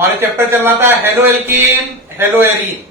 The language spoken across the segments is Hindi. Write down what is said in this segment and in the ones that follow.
हमारे चैप्टर चल रहा था हेलो एल्कीन हेलो एरीन।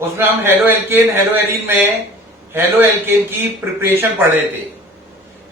उसमें हम हेलो एल्केन हेलो एरीन में हेलो एल्केन की प्रिपरेशन पढ़ रहे थे।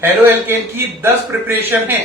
हेलो एल्केन की 10 प्रिपरेशन है।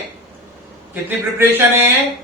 कितनी प्रिपरेशन है?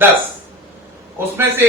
10। उसमें से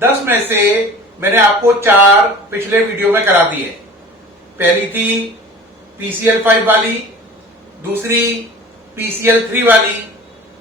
10 में से मैंने आपको 4 पिछले वीडियो में करा दी है। पहली थी PCl5 वाली, दूसरी PCl3 वाली,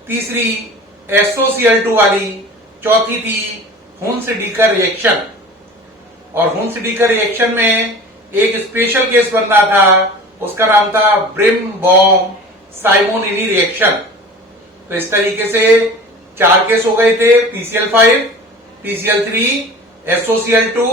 तीसरी SOCl2 वाली, चौथी थी हुन्स-डीकर रिएक्शन। और हुन्स-डीकर रिएक्शन में एक स्पेशल केस बन रहा था, उसका नाम था ब्रिम-बॉम-साइमोनिनी रिएक्शन। तो इस तरीके से 4 केस हो गए थे, PCl5, PCl3, SOCl2,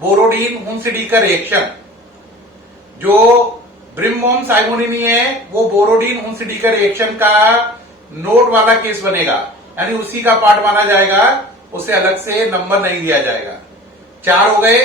Borodin हुन्स-डीकर reaction. जो ब्रिम-बॉम-साइमोनिनी है वो बोरोडीन हुन्स-डीकर रिएक्शन का नोट वाला केस बनेगा, यानी उसी का पार्ट माना जाएगा, उसे अलग से नंबर नहीं दिया जाएगा। 4 हो गए,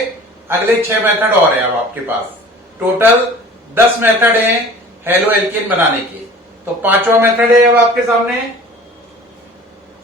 अगले 6 मेथड और है अब आपके पास। टोटल 10 मेथड हैं हेलो एल्केन बनाने के। तो 5वां मेथड है अब आपके सामने,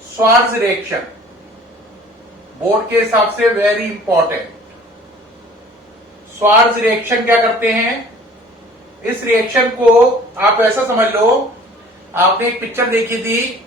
स्वार्ट्ज रिएक्शन। बोर्ड के हिसाब से वेरी इंपॉर्टेंट। स्वार्ट्ज रिएक्शन क्या करते हैं? इस रिएक्शन को आप ऐसा समझ लो, आपने एक पिक्चर देखी थी,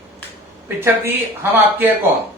पिक्चर थी हम आपके है कौन।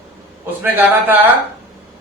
उसमें गाना था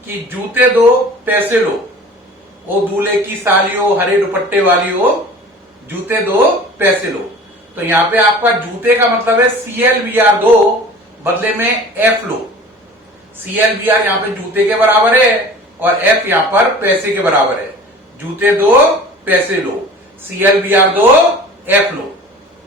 कि जूते दो पैसे लो, ओ दूल्हे की सालियो हरे दुपट्टे वाली हो, जूते दो पैसे लो। तो यहां पे आपका जूते का मतलब है ClBr दो, बदले में F लो। ClBr यहां पे जूते के बराबर है और F यहां पर पैसे के बराबर है। जूते दो पैसे लो, ClBr दो F लो।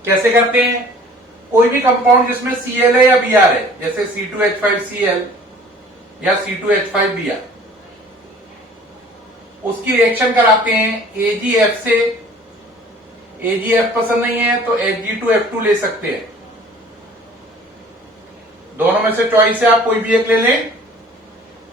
कैसे करते हैं? कोई भी कंपाउंड जिसमें Cl है या Br है, जैसे C2H5Cl या C2H5Br, उसकी रिएक्शन कराते हैं AgF से। AgF पसंद नहीं है तो Hg2F2 ले सकते हैं। दोनों में से चॉइस है, आप कोई भी एक ले लें।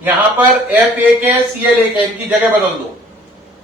यहां पर F एक है, Cl एक है, इनकी जगह बदल दो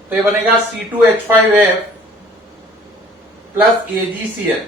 तो ये बनेगा C2H5F प्लस AgCl।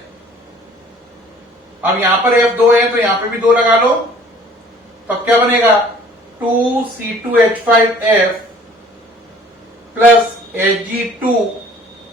अब यहां पर F 2 है तो यहां पे भी 2 लगा लो, तो क्या बनेगा 2C2H5F प्लस Hg2,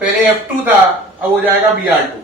पहले F2 था, अब हो जाएगा Br2।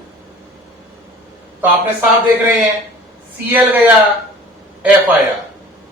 तो आपने साफ देख रहे हैं, Cl गया F आया,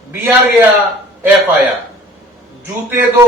Br गया F आया। जूते दो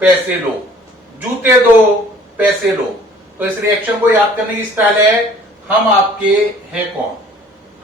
पैसे लो, जूते दो पैसे लो। तो इस रिएक्शन को याद करने की स्टाइल है, हम आपके हैं कौन।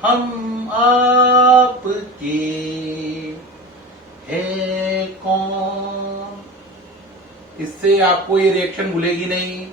हम आपके हैं कौन, इससे आपको ये रिएक्शन भूलेगी नहीं।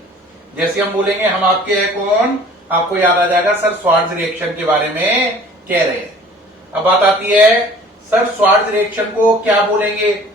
जैसे हम बोलेंगे हम आपके हैं कौन, आपको याद आ जाएगा सर स्वार्ट्ज रिएक्शन के बारे में कह रहे हैं। अब बात आती है सर स्वार्ट्ज रिएक्शन को क्या बोलेंगे।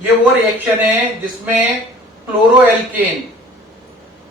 ये वो रिएक्शन है जिसमें क्लोरोएल्केन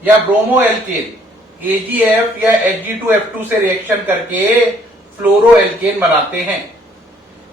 या ब्रोमोएल्केन AgF या Hg2F2 से रिएक्शन करके फ्लोरोएल्केन बनाते हैं।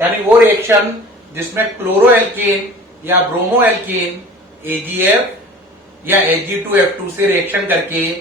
यानी वो रिएक्शन जिसमें क्लोरोएल्केन या ब्रोमोएल्केन AgF या Hg2F2 से रिएक्शन करके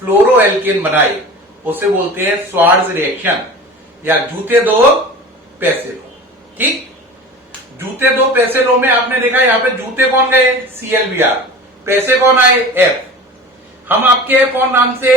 फ्लोरोएल्केन बनाए, उसे बोलते हैं स्वार्ट्ज रिएक्शन या जूते दो पैसे लो। ठीक, जूते दो पैसे लो में आपने देखा यहां पे जूते कौन गए? ClBr, पैसे कौन आए? F। हम आपके कौन नाम से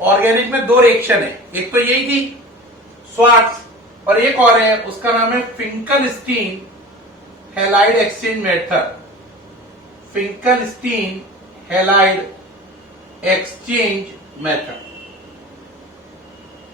ऑर्गेनिक में 2 रिएक्शन है, एक तो यही थी स्वार्ट्ज और एक और है, उसका नाम है Finkelstein halide exchange method. Finkelstein halide exchange method.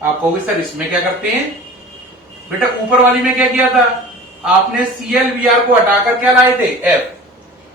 आप कहोगे सर इसमें क्या करते हैं? बेटा ऊपर वाली में क्या किया था, आपने ClBr को हटाकर क्या लाए थे? F।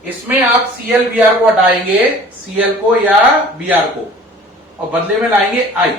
इसमें आप ClBr को हटाएंगे, Cl को या Br को, और बदले में लाएंगे I।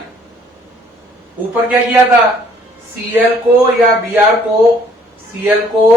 ऊपर क्या किया था, Cl को या Br को, Cl को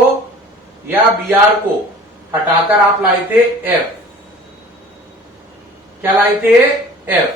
या Br को हटाकर आप लाए थे F। क्या लाए थे? F।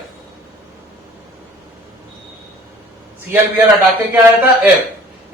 ClBr हटा के क्या आया था? F।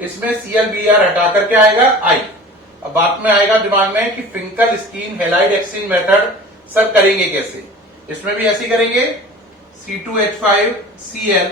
इसमें ClBr हटाकर क्या आएगा? I। अब बात में आएगा दिमाग में कि Finkelstein halide exchange method sir करेंगे कैसे। इसमें भी ऐसे करेंगे, C2H5Cl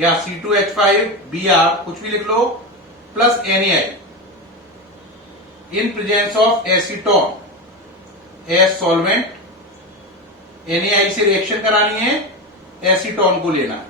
या C2H5Br कुछ भी लिख लो plus NaI। In presence of acetone as solvent, NaI से रिएक्शन करानी है, एसीटोन को लेना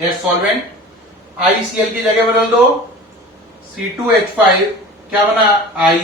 एज सॉल्वेंट। ICl की जगह बदल दो, C2H5 क्या बना, I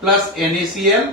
प्लस NaCl।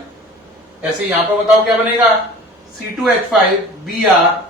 ऐसे यहां पर बताओ क्या बनेगा, C2H5Br,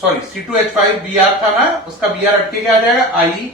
सॉरी C2H5Br था ना, उसका Br हटके क्या आ जाएगा, I,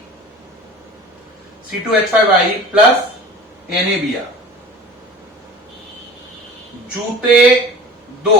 C2H5I प्लस NaBr। जूते दो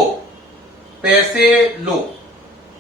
पैसे लो,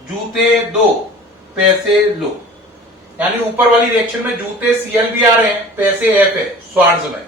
जूते दो पैसे लो, यानी ऊपर वाली रिएक्शन में जूते ClBr हैं, पैसे F है स्वार्ज में।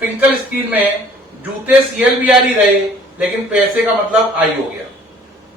फिंकलस्टीन में जूते ClBr ही रहे लेकिन पैसे का मतलब I हो गया।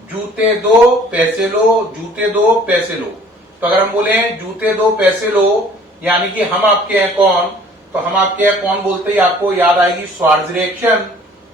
जूते दो पैसे लो, जूते दो पैसे लो। तो अगर हम बोले जूते दो पैसे लो यानी कि हम आपके हैं कौन, तो हम आपके हैं कौन बोलते ही आपको याद आएगी स्वार्ज रिएक्शन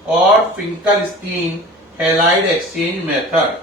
और Finkelstein halide exchange method.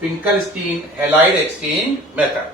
Finkelstein halide exchange method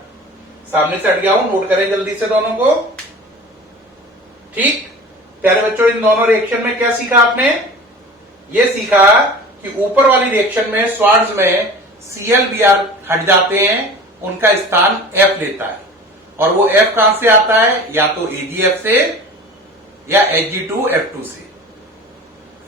सामने से हट गया हूं, नोट करें जल्दी से दोनों को। ठीक प्यारे बच्चों, इन दोनों रिएक्शन में क्या सीखा आपने, ये सीखा कि ऊपर वाली रिएक्शन में स्वार्ज में ClBr हट जाते हैं, उनका स्थान F लेता है और वो F कहां से आता है, या तो AgF से या Hg2F2 से।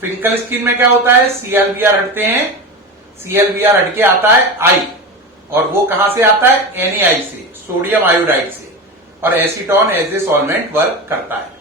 फिंकलस्टीन में क्या होता है, ClBr हटते हैं, ClBr हटके आता है I और वो कहां से आता है, NaI से, सोडियम आयोडाइड से, और acetone as a solvent work करता है।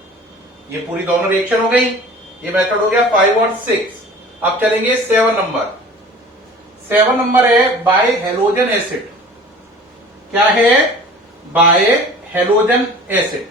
ये पूरी दोनों रिएक्शन हो गई। ये मेथड हो गया 5 और 6। अब चलेंगे 7 नंबर। 7 नंबर है बाय हेलोजन एसिड। क्या है, bye halogen acid.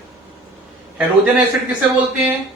Halogen acid किसे बोलते हैं,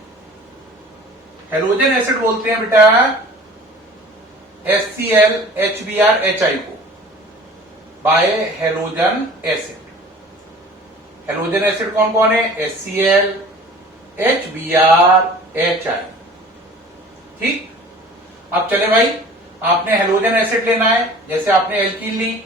हेलोजन एसिड बोलते हैं बेटा HCl HBr HI को, bye halogen acid. Halogen acid कौन कौन है, HCl HBr HI। ठीक, अब चले भाई, आपने हेलोजन एसिड लेना है, जैसे आपने एल्कीन ली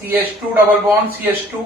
CH2 डबल बॉन्ड CH2,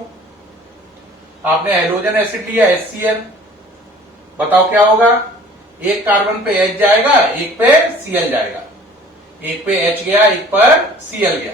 आपने हेलोजन एसिड लिया HCl, बताओ क्या होगा, एक कार्बन पे H जाएगा, एक पे Cl जाएगा, एक पे H गया, एक पर Cl गया,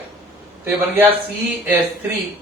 तो ये बन गया CH3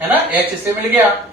है ना, H से मिल गया,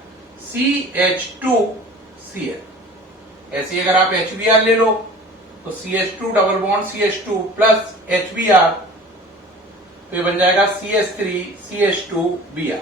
CH2Cl। ऐसे ही अगर आप HBr ले लो तो CH2 double bond CH2 plus HBr, तो ये बन जाएगा CH3 CH2Br।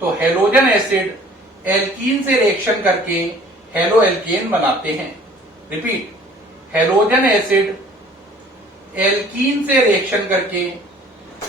तो हेलोजन एसिड एल्कीन से रिएक्शन करके हेलो एल्केन बनाते हैं। रिपीट, हेलोजन एसिड एल्कीन से रिएक्शन करके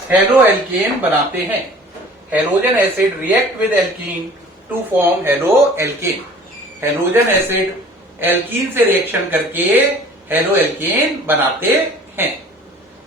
हेलो एल्केन बनाते हैं। Halogen acid react with alkene to form halo alkane. Halogen acid alkene से रिएक्शन करके हेलो एल्केन बनाते हैं।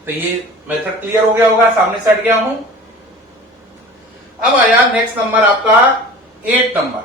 तो ये मेथड क्लियर हो गया होगा, सामने से हट गया हूं। अब आया नेक्स्ट नंबर आपका 8 नंबर।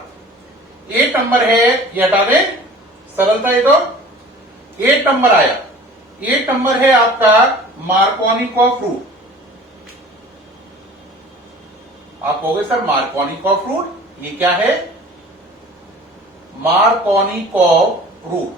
8 नंबर है, ये हटा दें, सरल था ये तो। 8 नंबर आया, 8 नंबर है आपका मार्कोनिकॉफ रूट। आप कहोगे सर मार्कोनिकॉफ रूट, ये क्या है, मार्कोनिकॉफ रूट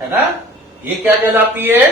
है ना, ये क्या कहलाती है,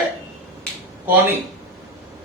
कॉनी,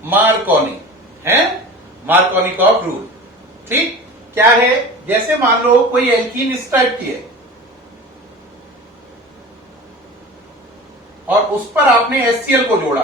मार्कोनी है, मार्कोनिकॉफ रूट। ठीक, क्या है, जैसे मान लो कोई एल्कीन इस टाइप की है और उस पर आपने HCl को जोड़ा,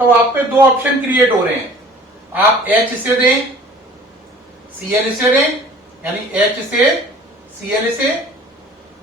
तो आप पे दो ऑप्शन क्रिएट हो रहे हैं। आप H इसे दें, Cl इसे दें, यानी H से Cl इसे।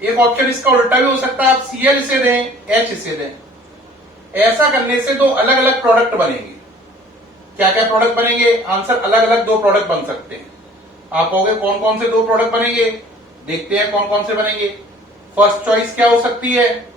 एक ऑप्शन इसका उल्टा भी हो सकता है, आप Cl इसे दें, H इसे दें। ऐसा करने से दो अलग अलग प्रोडक्ट बनेंगे। क्या क्या प्रोडक्ट बनेंगे, आंसर अलग अलग दो प्रोडक्ट बन सकते हैं। आप कहोगे कौन कौन से दो प्रोडक्ट बनेंगे, देखते हैं कौन कौन से बनेंगे। फर्स्ट चॉइस क्या हो सकती है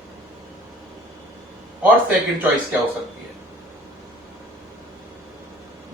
और सेकंड चॉइस क्या हो सकती है।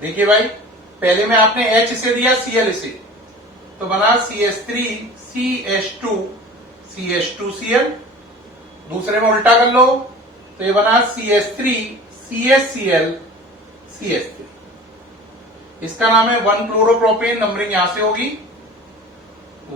देखिए भाई, पहले में आपने H इसे दिया, Cl इसे, तो बना CH3 CH2 CH2Cl। दूसरे में उल्टा कर लो तो ये बना CH3 CHCl CH3। इसका नाम है 1 क्लोरोप्रोपेन, नंबरिंग यहां से होगी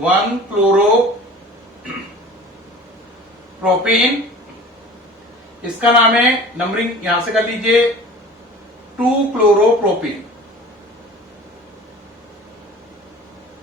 1 क्लोरोप्रोपेन। इसका नाम है, नंबरिंग यहां से कर लीजिए 2 क्लोरोप्रोपेन।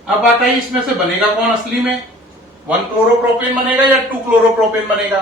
अब बात आई इसमें से बनेगा कौन असली में, 1 क्लोरोप्रोपेन बनेगा या 2 क्लोरोप्रोपेन बनेगा,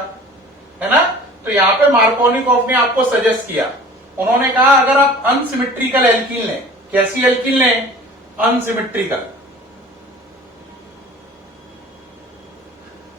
है ना। तो यहां पे मार्कोनिकॉफ ने आपको सजेस्ट किया, उन्होंने कहा अगर आप अनसिमेट्रिकल एल्कीन लें, कैसी एल्कीन लें, अनसिमेट्रिकल।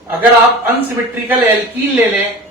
अगर आप अनसिमेट्रिकल एल्कीन ले लें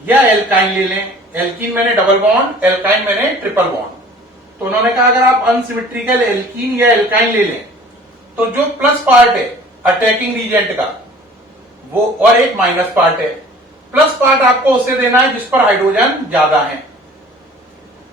या एल्काइन ले लें, एल्कीन मैंने डबल बॉन्ड, एल्काइन मैंने ट्रिपल बॉन्ड, तो उन्होंने कहा अगर आप अनसिमेट्रिकल एल्कीन या एल्काइन ले लें तो जो प्लस पार्ट है अटैकिंग रीजेंट का वो, और एक माइनस पार्ट है, प्लस पार्ट आपको उसे देना है जिस पर हाइड्रोजन ज्यादा है।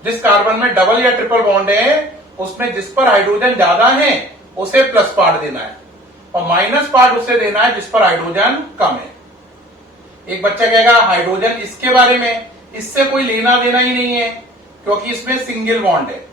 जिस कार्बन में डबल या ट्रिपल बॉन्ड है उसमें जिस पर हाइड्रोजन ज्यादा है उसे प्लस पार्ट देना है, और माइनस पार्ट उसे देना है जिस पर हाइड्रोजन कम है। एक बच्चा कहेगा हाइड्रोजन इसके बारे में, इससे कोई लेना देना ही नहीं है क्योंकि इसमें सिंगल बॉन्ड है।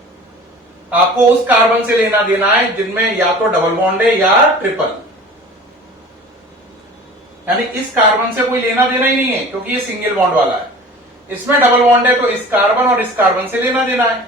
आपको उस कार्बन से लेना देना है जिनमें या तो डबल बॉन्ड है या ट्रिपल, यानी इस कार्बन से कोई लेना देना ही नहीं है क्योंकि ये सिंगल बॉन्ड वाला है। इसमें डबल बॉन्ड है तो इस कार्बन और इस कार्बन से लेना देना है।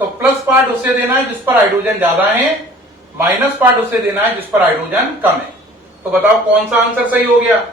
तो प्लस पार्ट उसे देना है जिस पर हाइड्रोजन ज्यादा है, माइनस पार्ट उसे देना है जिस पर हाइड्रोजन कम है। तो बताओ कौन सा आंसर सही हो गया,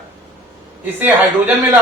इसे हाइड्रोजन मिला,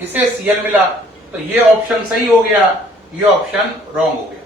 इसे Cl मिला, तो ये ऑप्शन सही हो गया, ये ऑप्शन रॉन्ग हो गया।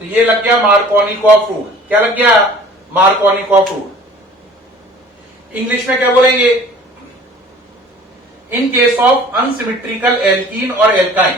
तो ये लग गया मार्कोनिकॉफ रूल। क्या लग गया, मार्कोनिकॉफ रूल। इंग्लिश में क्या बोलेंगे, in case of unsymmetrical alkene और alkyne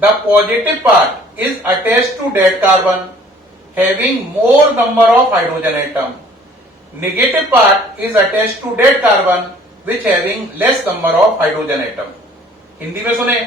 the positive part is attached to that carbon having more number of hydrogen atom, negative part is attached to that carbon which having less number of hydrogen atom. Hindi में सुने,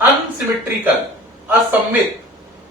अनसिमेट्रिकल असम्मित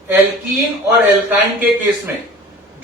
एल्कीन और एल्काइन के केस में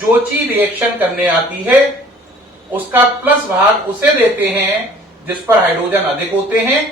जो चीज रिएक्शन करने आती है उसका प्लस भाग उसे देते हैं जिस पर हाइड्रोजन अधिक होते हैं,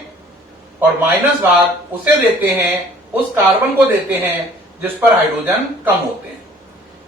और माइनस भाग उसे देते हैं, उस कार्बन को देते हैं जिस पर हाइड्रोजन कम होते हैं।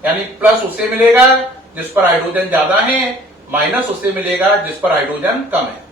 यानी प्लस उसे मिलेगा जिस पर हाइड्रोजन ज्यादा है, माइनस उसे मिलेगा जिस पर हाइड्रोजन कम है।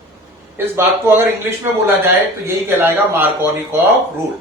इस बात को अगर इंग्लिश में बोला जाए तो यही कहलाएगा मार्कोनिकॉफ रूल।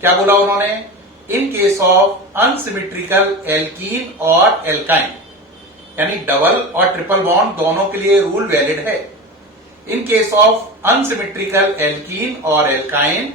क्या बोला उन्होंने, in case of unsymmetrical alkene और एल्काइन, यानी डबल और ट्रिपल बॉन्ड दोनों के लिए रूल वैलिड है। In case of unsymmetrical alkene और alkyne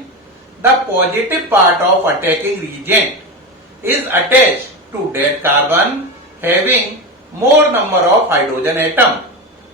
the positive part of attacking reagent is attached to that carbon having more number of hydrogen atom,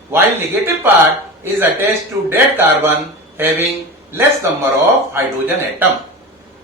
while negative part is attached to dead carbon having less number of hydrogen atom.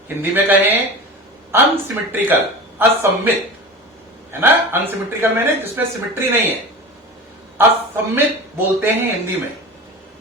Hindi में कहें अनसिमेट्रिकल, असम्मित, है ना। अनसिमेट्रिकल मैंने जिसमें सिमेट्री नहीं है, असम्मित बोलते हैं हिंदी में।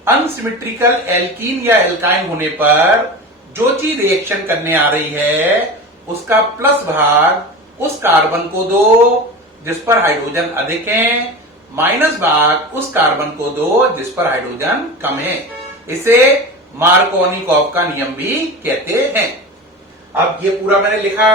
अनसिमेट्रिकल एल्कीन या एल्काइन होने पर जो चीज रिएक्शन करने आ रही है उसका प्लस भाग उस कार्बन को दो जिस पर हाइड्रोजन अधिक है, माइनस भाग उस कार्बन को दो जिस पर हाइड्रोजन कम है। इसे मार्कोनिकॉफ का नियम भी कहते हैं। अब ये पूरा मैंने लिखा,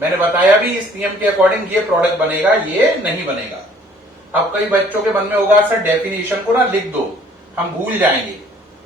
मैंने बताया भी इस नियम के अकॉर्डिंग ये प्रोडक्ट बनेगा, ये नहीं बनेगा। अब कई बच्चों के मन में होगा सर डेफिनेशन को ना लिख दो, हम भूल जाएंगे।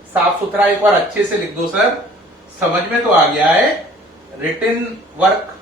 साफ सुथरा एक बार अच्छे से लिख दो सर, समझ में तो आ गया है। रिटन वर्क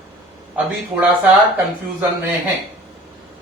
अभी थोड़ा सा कंफ्यूजन में है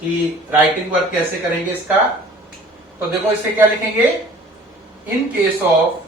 कि राइटिंग वर्क कैसे करेंगे इसका। तो देखो इससे क्या लिखेंगे, इन case of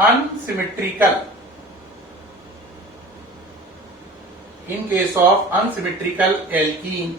unsymmetrical, in case of unsymmetrical alkene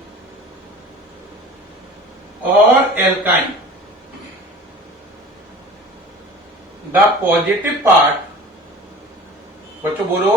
और एल्काइन द पॉजिटिव पार्ट, बच्चों बोलो,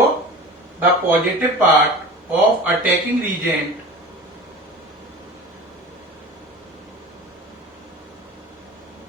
the positive part of attacking reagent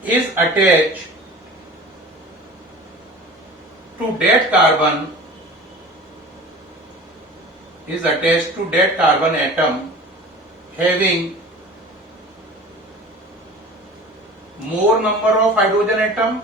is attached to dead carbon, is attached to dead carbon atom having more number of hydrogen atom,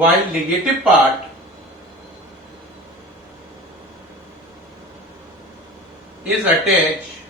while negative part is attached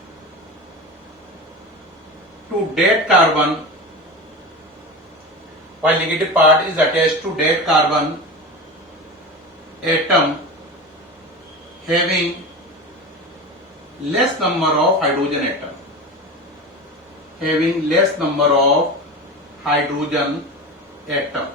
to dead carbon, while negative part is attached to dead carbon atom having less number of hydrogen atom, having less number of hydrogen atom,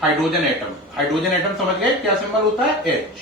hydrogen atom, hydrogen atom समझ गए क्या सिंबल होता है? H।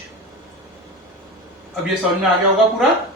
अब ये समझ में आ गया होगा पूरा।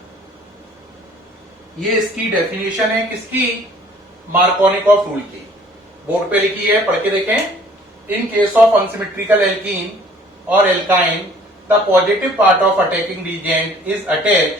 ये इसकी डेफिनेशन है किसकी? मार्कोनिकॉफ रूल की। बोर्ड पे लिखी है, पढ़ के देखें। In case of unsymmetrical alkene और alkyne the positive part of attacking reagent is attached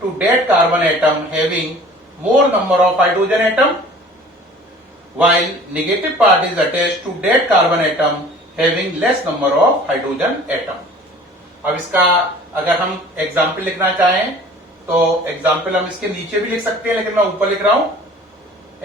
to that carbon atom having more number of hydrogen atom, while negative part is attached to dead carbon atom having less number of hydrogen atom। अब इसका अगर हम एग्जाम्पल लिखना चाहें तो एग्जाम्पल हम इसके नीचे भी लिख सकते हैं, लेकिन मैं ऊपर लिख रहा हूं।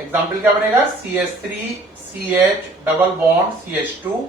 एग्जाम्पल क्या बनेगा? CH3CH double bond CH2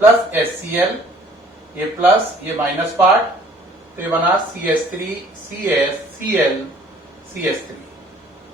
plus HCl, ये प्लस ये माइनस पार्ट, तो ये बना CH3CSCl CH3,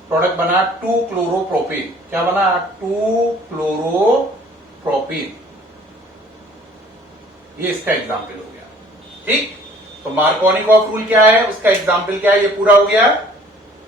प्रोडक्ट बना 2 क्लोरोप्रोपेन। क्या बना? 2 क्लोरोप्रोपेन। ये इसका एग्जाम्पल हो गया। ठीक, तो मार्कोनिकॉफ रूल क्या है, उसका एग्जाम्पल क्या है, ये पूरा हो गया।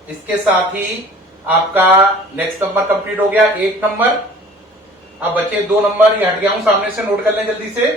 इसके साथ ही आपका नेक्स्ट नंबर कंप्लीट हो गया, 1 नंबर। अब बचे 2 नंबर, ये हट गया हूं सामने से, नोट कर लें जल्दी से।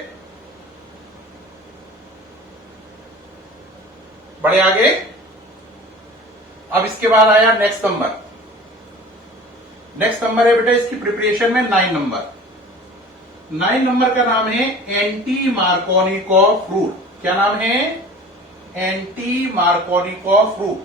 बढ़े आगे। अब इसके बाद आया नेक्स्ट नंबर। नेक्स्ट नंबर है बेटा इसकी प्रिपरेशन में 9 नंबर। 9 नंबर का नाम है एंटी मार्कोनिकॉफ रूल। क्या नाम है? Anti Markovnikov rule.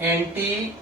Anti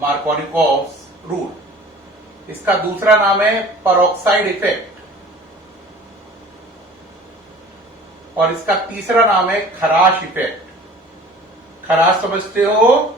Markovnikov rule. इसका दूसरा नाम है पेरोक्साइड इफेक्ट, और इसका तीसरा नाम है खराश इफेक्ट। खराश समझते हो?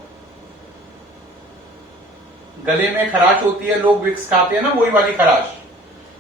गले में खराश होती है, लोग विक्स खाते हैं ना, वही वाली खराश।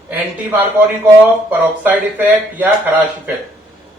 एंटी मार्कोनिकॉफ, पेरोक्साइड इफेक्ट या खराश इफेक्ट।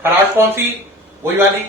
खराश कौन सी? वही वाली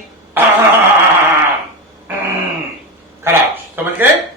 खराश, समझ गए?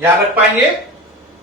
याद रख पाएंगे?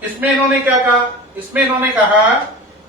इसमें इन्होंने क्या कहा? इसमें इन्होंने कहा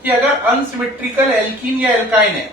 कि अगर अनसिमेट्रिकल एल्कीन या एल्काइन है,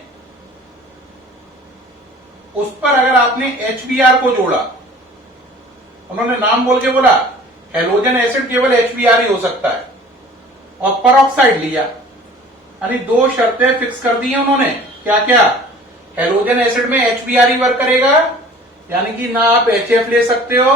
उस पर अगर आपने HBr को जोड़ा, उन्होंने नाम बोल के बोला हेलोजन एसिड केवल HBr ही हो सकता है, और पेरोक्साइड लिया, यानी 2 शर्तें फिक्स कर दी हैं उन्होंने। क्या क्या? हेलोजन एसिड में HBr ही वर्क करेगा, यानी कि ना आप HF ले सकते हो,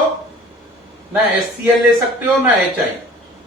ना HCl ले सकते हो, ना HI,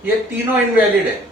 ये तीनों इनवैलिड है।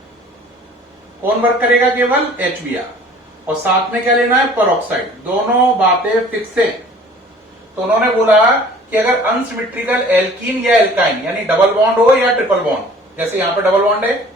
कौन वर्क करेगा? केवल HBr। और साथ में क्या लेना है? पेरोक्साइड। दोनों बातें फिक्स है। तो उन्होंने बोला कि अगर अनसिमेट्रिकल एल्कीन या एल्काइन, यानी डबल बॉन्ड हो या ट्रिपल बॉन्ड, जैसे यहां पे डबल बॉन्ड है,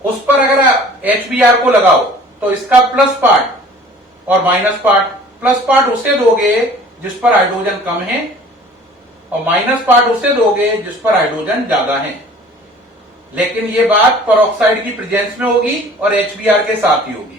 उस पर अगर HBr को लगाओ तो इसका प्लस पार्ट और माइनस पार्ट, प्लस पार्ट उसे दोगे जिस पर हाइड्रोजन कम है, और माइनस पार्ट उसे दोगे जिस पर हाइड्रोजन ज्यादा है। लेकिन ये बात पेरोक्साइड की प्रेजेंस में होगी और HBr के साथ ही होगी।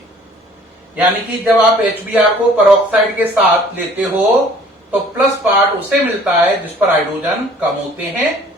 यानी कि जब आप HBr को पेरोक्साइड के साथ लेते हो तो प्लस पार्ट उसे मिलता है जिस पर हाइड्रोजन कम होते हैं,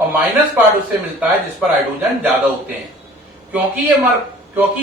और माइनस पार्ट उसे मिलता है जिस पर हाइड्रोजन ज्यादा होते हैं। क्योंकि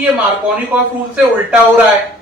ये मार्कोनिकॉफ रूल से उल्टा हो रहा है,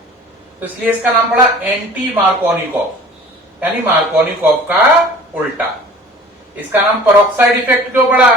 तो इसलिए इसका नाम पड़ा एंटी मार्कोनिकॉफ, यानी मार्कोनिकॉफ का उल्टा। इसका नाम पेरोक्साइड इफेक्ट क्यों पड़ा?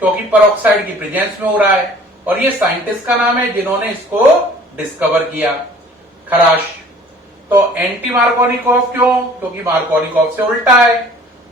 क्योंकि पेरोक्साइड की प्रेजेंस में हो रहा है, और ये साइंटिस्ट का नाम है जिन्होंने इसको डिस्कवर किया, खराश। तो एंटी मार्कोनिकॉफ क्यों? क्योंकि मार्कोनिकॉफ से उल्टा है।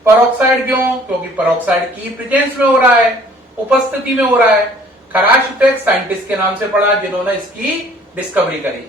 पेरोक्साइड क्यों? क्योंकि पेरोक्साइड की प्रेजेंस में हो रहा है, उपस्थिति में हो रहा है। खराश इफेक्ट साइंटिस्ट के नाम से पड़ा जिन्होंने इसकी डिस्कवरी करी।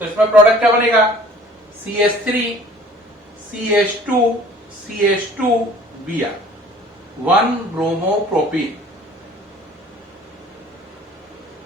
तो इसमें प्रोडक्ट क्या बनेगा? CH3 CH2 CH2Br, 1 ब्रोमोप्रोपीन,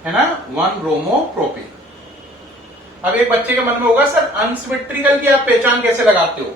है ना, 1 ब्रोमोप्रोपीन। अब एक बच्चे के मन में होगा, सर अनसिमेट्रिकल की आप पहचान कैसे लगाते हो?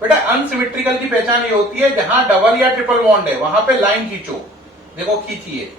बेटा अनसिमेट्रिकल की पहचान ये होती है जहां डबल या ट्रिपल बॉन्ड है वहां पे लाइन खींचो, देखो खींचिए।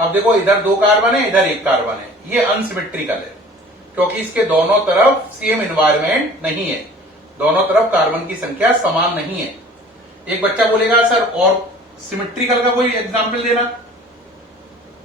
अब देखो इधर 2 कार्बन है, इधर 1 कार्बन है, ये अनसिमेट्रिकल है क्योंकि इसके दोनों तरफ सेम एनवायरमेंट नहीं है, दोनों तरफ कार्बन की संख्या समान नहीं है। एक बच्चा बोलेगा सर और सिमेट्रिकल का कोई एग्जाम्पल देना।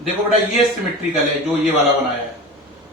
देखो बेटा ये सिमेट्रिकल है जो ये वाला बनाया है,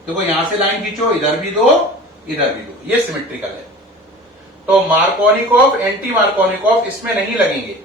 देखो यहां से लाइन खींचो, इधर भी 2 इधर भी 2, ये सिमेट्रिकल है। तो मार्कोनिकॉफ एंटी मार्कोनिकॉफ इसमें नहीं लगेंगे,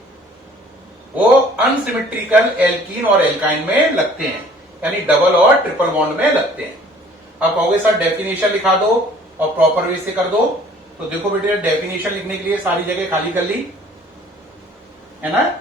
वो अनसिमेट्रिकल एल्कीन और एल्काइन में लगते हैं, यानी डबल और ट्रिपल बॉन्ड में लगते हैं। अब कहोगे सर डेफिनेशन लिखा दो और प्रॉपर वे से कर दो, तो देखो बेटे डेफिनेशन लिखने के लिए सारी जगह खाली कर ली है ना,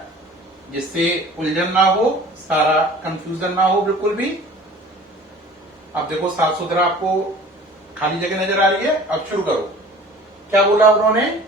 जिससे उलझन ना हो, सारा कंफ्यूजन ना हो बिल्कुल भी। अब देखो साफ सुथरा आपको खाली जगह नजर आ रही है। अब शुरू करो, क्या बोला उन्होंने,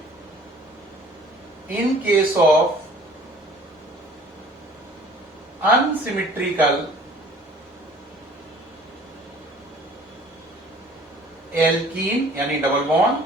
in case of unsymmetrical alkene यानी डबल बॉन्ड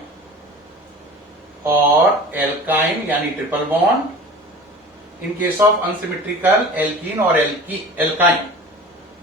और एल्काइन यानी triple bond, in case of unsymmetrical alkene और alkyne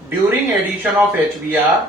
during addition of HBr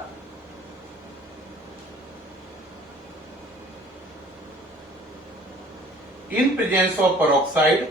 in presence of peroxide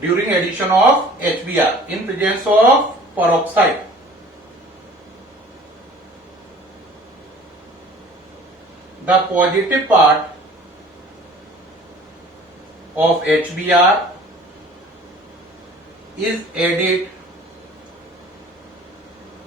during addition of HBr in presence of peroxide, the positive part of HBr is added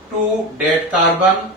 to dead carbon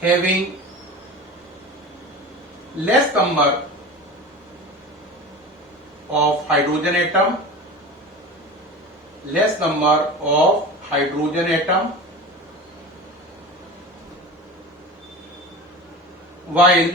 having less number of hydrogen atom, while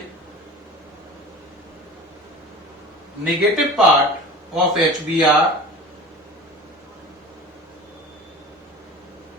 negative part of HBr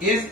is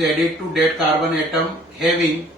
added to dead carbon atom having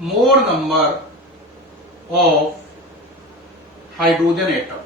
more number of hydrogen atoms.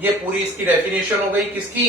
ये पूरी इसकी डेफिनेशन हो गई किसकी,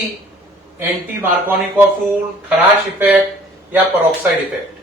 anti Markovnikov rule, Kharasch effect या पेरोक्साइड इफेक्ट।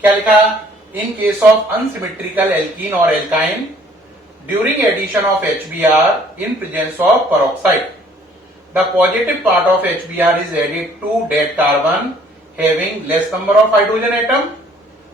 क्या लिखा, in case of unsymmetrical alkene और alkyne during addition of HBr in presence of peroxide, the positive part of HBr is added to dead carbon having less number of hydrogen atom,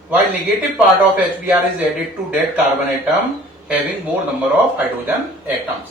while negative part of HBr is added to dead carbon atom having more number of hydrogen atoms।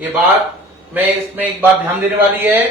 ये बात मैं इसमें एक बात ध्यान देने वाली है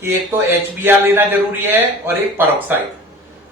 कि एक तो HBr लेना जरूरी है और एक पेरोक्साइड।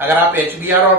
अगर आप HBr और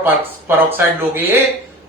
पेरोक्साइड लोगे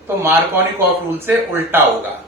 तो मार्कोनिकॉफ रूल से उल्टा होगा,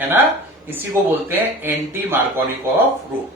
है ना, इसी को बोलते हैं एंटी मार्कोनिकॉफ रूल।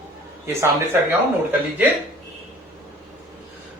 ये सामने से हट गया हूं, नोट कर लीजिए।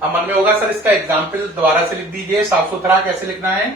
अब मन में होगा सर इसका एग्जाम्पल दोबारा से लिख दीजिए, साफ सुथरा कैसे लिखना है।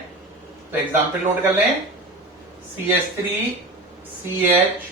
तो एग्जाम्पल नोट कर लें, CH3CH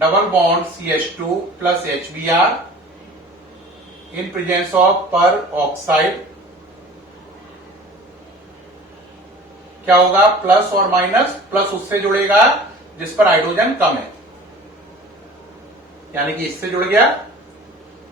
double bond CH2 plus HBr in presence of peroxide, क्या होगा, प्लस और माइनस, प्लस उससे जुड़ेगा जिस पर हाइड्रोजन कम है, यानी कि इससे जुड़ गया,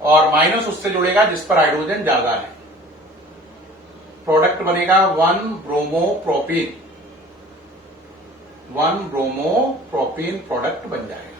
और माइनस उससे जुड़ेगा जिस पर हाइड्रोजन ज्यादा है। प्रोडक्ट बनेगा 1 ब्रोमोप्रोपीन प्रोडक्ट बन जाएगा।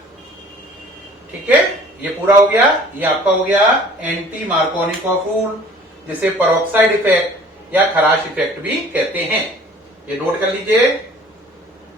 ठीक है, ये पूरा हो गया। ये आपका हो गया एंटी मार्कोनिकॉफ रूल, जिसे पेरोक्साइड इफेक्ट या खराश इफेक्ट भी कहते हैं। ये नोट कर लीजिए,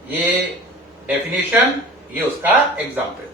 ये डेफिनेशन, ये उसका एग्जाम्पल।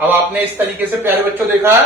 अब आपने इस तरीके से प्यारे बच्चों देखा,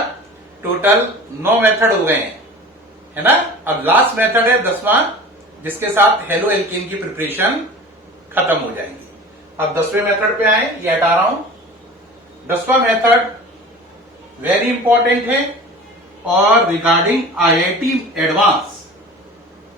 टोटल 9 मेथड हो गए हैं, है ना। अब लास्ट मेथड है 10वां, जिसके साथ हेलो एल्कीन की प्रिपरेशन खत्म हो जाएगी। अब 10वें मेथड पे आए, ये हटा रहा हूं। 10वां मेथड वेरी इंपॉर्टेंट है और रिगार्डिंग IIT एडवांस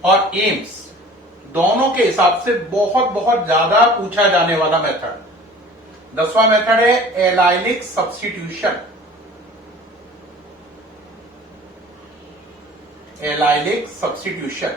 और एम्स दोनों के हिसाब से बहुत बहुत ज्यादा पूछा जाने वाला मेथड। 10वां मेथड है एलाइलिक सब्स्टिट्यूशन। एलाइलिक सब्स्टिट्यूशन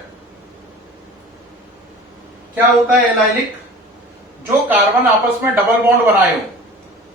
क्या होता है? एलाइलिक, जो कार्बन आपस में डबल बॉन्ड बनाए हो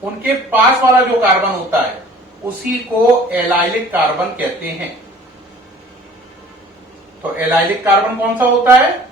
उनके पास वाला जो कार्बन होता है उसी को एलाइलिक कार्बन कहते हैं। तो एलाइलिक कार्बन कौन सा होता है?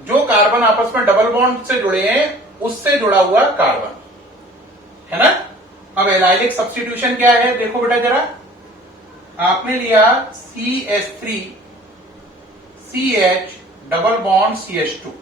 जो कार्बन आपस में डबल बॉन्ड से जुड़े हैं उससे जुड़ा हुआ कार्बन, है ना। अब एलाइलिक सब्स्टिट्यूशन क्या है? देखो बेटा जरा, आपने लिया CH3 CH double bond CH2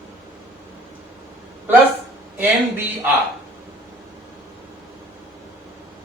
plus NBr।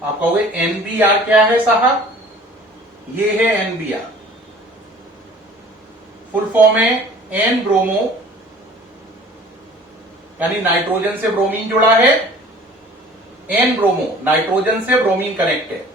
आप कहोगे NBr क्या है साहब? ये है NBr, फुल फॉर्म है N ब्रोमो, यानी नाइट्रोजन से ब्रोमीन जुड़ा है। N ब्रोमो, नाइट्रोजन से ब्रोमीन कनेक्ट है।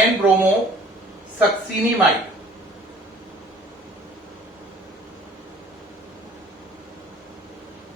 N bromo succinimide.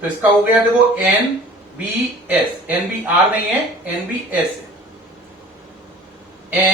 तो इसका हो गया देखो NBS, NBr नहीं है, NBS है।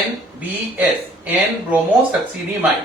NBS, N bromo succinimide,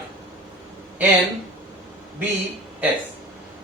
NBS।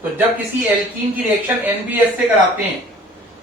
तो जब किसी एल्कीन की रिएक्शन NBS से कराते हैं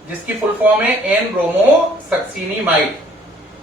जिसकी फुल फॉर्म है N ब्रोमो सक्सीनिमाइड,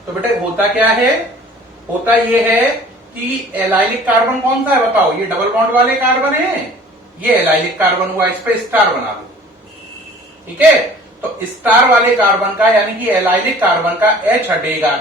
तो बेटे होता क्या है? होता यह है कि एलाइलिक कार्बन कौन सा है बताओ? ये डबल बॉन्ड वाले कार्बन है, ये एलाइलिक कार्बन हुआ, इस पे स्टार बना दो, ठीक है। तो स्टार वाले कार्बन का यानी कि एलाइलिक कार्बन का H हटेगा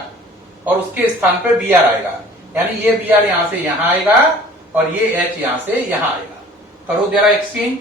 और उसके स्थान पे Br आएगा, यानी ये Br यहां से यहां आएगा और ये H यहां से यहां आएगा। करो जरा एक्सचेंज,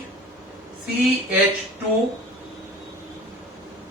CH2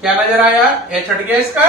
क्या नजर आया? H हट गया, इसका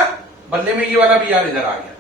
बदले में ये वाला Br इधर आ गया।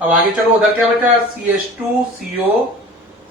अब आगे चलो, उधर क्या बचा? CH2CO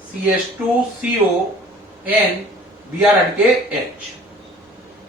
CH2CO N Br हट के H।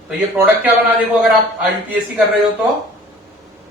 तो ये प्रोडक्ट क्या बना? देखो, अगर आप IUPAC कर रहे हो तो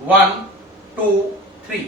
1 2 3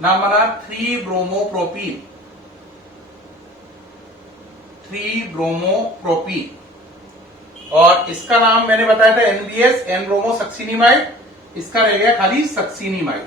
नाम बना 3 ब्रोमोप्रोपीन, 3 ब्रोमोप्रोपीन। और इसका नाम मैंने बताया था NBS, N ब्रोमो सक्सीनिमाइड, इसका रह गया खाली सक्सीनिमाइड।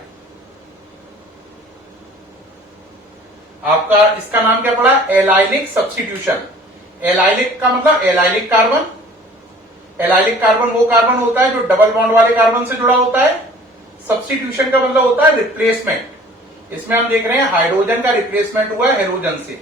आपका इसका नाम क्या पड़ा? Allylic substitution. एलाइलिक का मतलब एलाइलिक कार्बन। एलाइलिक कार्बन वो कार्बन होता है जो डबल बॉन्ड वाले कार्बन से जुड़ा होता है। सब्स्टिट्यूशन का मतलब होता है रिप्लेसमेंट। इसमें हम देख रहे हैं हाइड्रोजन का रिप्लेसमेंट हुआ है हेलोजन से,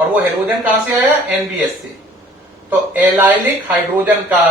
और वो हेलोजन कहां से आया? NBS से। तो एलाइलिक हाइड्रोजन का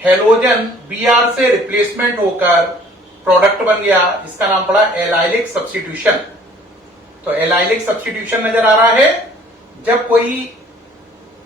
हेलोजन Br से रिप्लेसमेंट होकर प्रोडक्ट बन गया, इसका नाम पड़ा एलाइलिक सब्स्टिट्यूशन। तो एलाइलिक सब्स्टिट्यूशन नजर आ रहा है जब कोई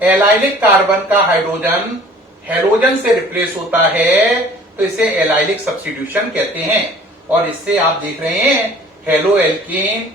एलाइलिक कार्बन का हाइड्रोजन हेलोजन से रिप्लेस होता है, तो इसे एलाइलिक सब्स्टिट्यूशन कहते हैं। और इससे आप देख रहे हैं हेलो एल्कीन,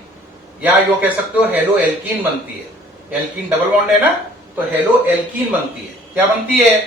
या यो कह सकते हो हेलो एल्कीन बनती है। एल्कीन डबल बॉन्ड है ना, तो हेलो एल्कीन बनती है। क्या बनती है?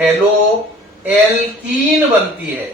हेलो एल्कीन बनती है।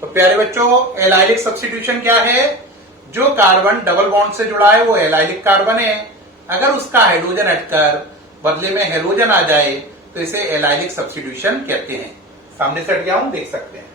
तो प्यारे बच्चों, एलाइलिक सब्स्टिट्यूशन क्या है? जो कार्बन डबल बॉन्ड से जुड़ा है वो एलाइलिक कार्बन है, अगर उसका हाइड्रोजन हटकर बदले में हेलोजन आ जाए तो इसे एलाइलिक सब्स्टिट्यूशन कहते हैं। सामने से हट गया हूं, देख सकते हैं।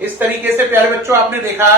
इस तरीके से प्यारे बच्चों आपने देखा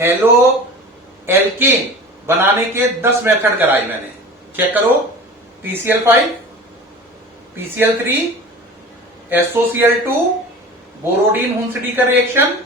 हेलो एल्कीन बनाने के 10 मेथड कराई मैंने। चेक करो, PCl5, PCl3, SOCl2, बोरोडीन हुंसडी का रिएक्शन।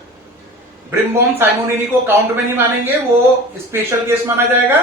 ब्रिम्बोम साइमोनिनी को काउंट में नहीं मानेंगे, वो स्पेशल केस माना जाएगा,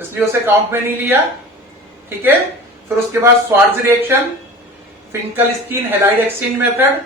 इसलिए उसे काउंट में नहीं लिया, ठीक है। फिर उसके बाद Swarts reaction, Finkelstein halide exchange method.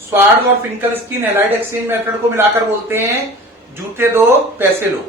Swarts और फिंकल-स्टीन हैलाइड एक्सचेंज मेथड को मिलाकर बोलते हैं जूते दो पैसे लो।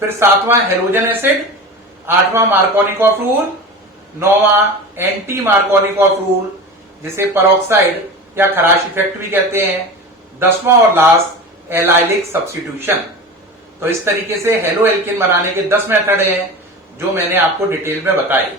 फिर 7वां हेलोजन एसिड, 8वां मार्कोनिकॉफ रूल, 9वां एंटी मार्कोनिकॉफ रूल जिसे परऑक्साइड या खराश इफेक्ट भी कहते हैं, 10वां और लास्ट एलाइलिक सब्स्टिट्यूशन। तो इस तरीके से हेलो एल्कीन बनाने के 10 मेथड हैं जो मैंने आपको डिटेल में बताए।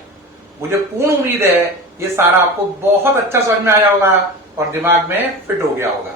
मुझे पूर्ण उम्मीद है ये सारा आपको बहुत अच्छा समझ में आया होगा और दिमाग में फिट हो गया होगा।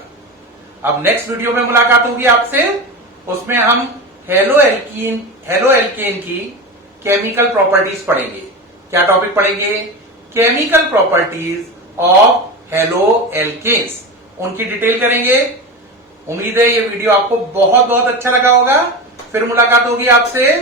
अब नेक्स्ट वीडियो में मुलाकात होगी आपसे, उसमें हम हेलो एल्कीन की केमिकल प्रॉपर्टीज पढ़ेंगे। क्या टॉपिक पढ़ेंगे? Chemical properties of halo alkanes, उनकी डिटेल करेंगे। उम्मीद है ये वीडियो आपको बहुत बहुत अच्छा लगा होगा। फिर मुलाकात होगी आपसे,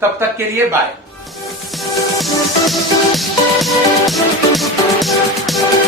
तब तक के लिए बाय।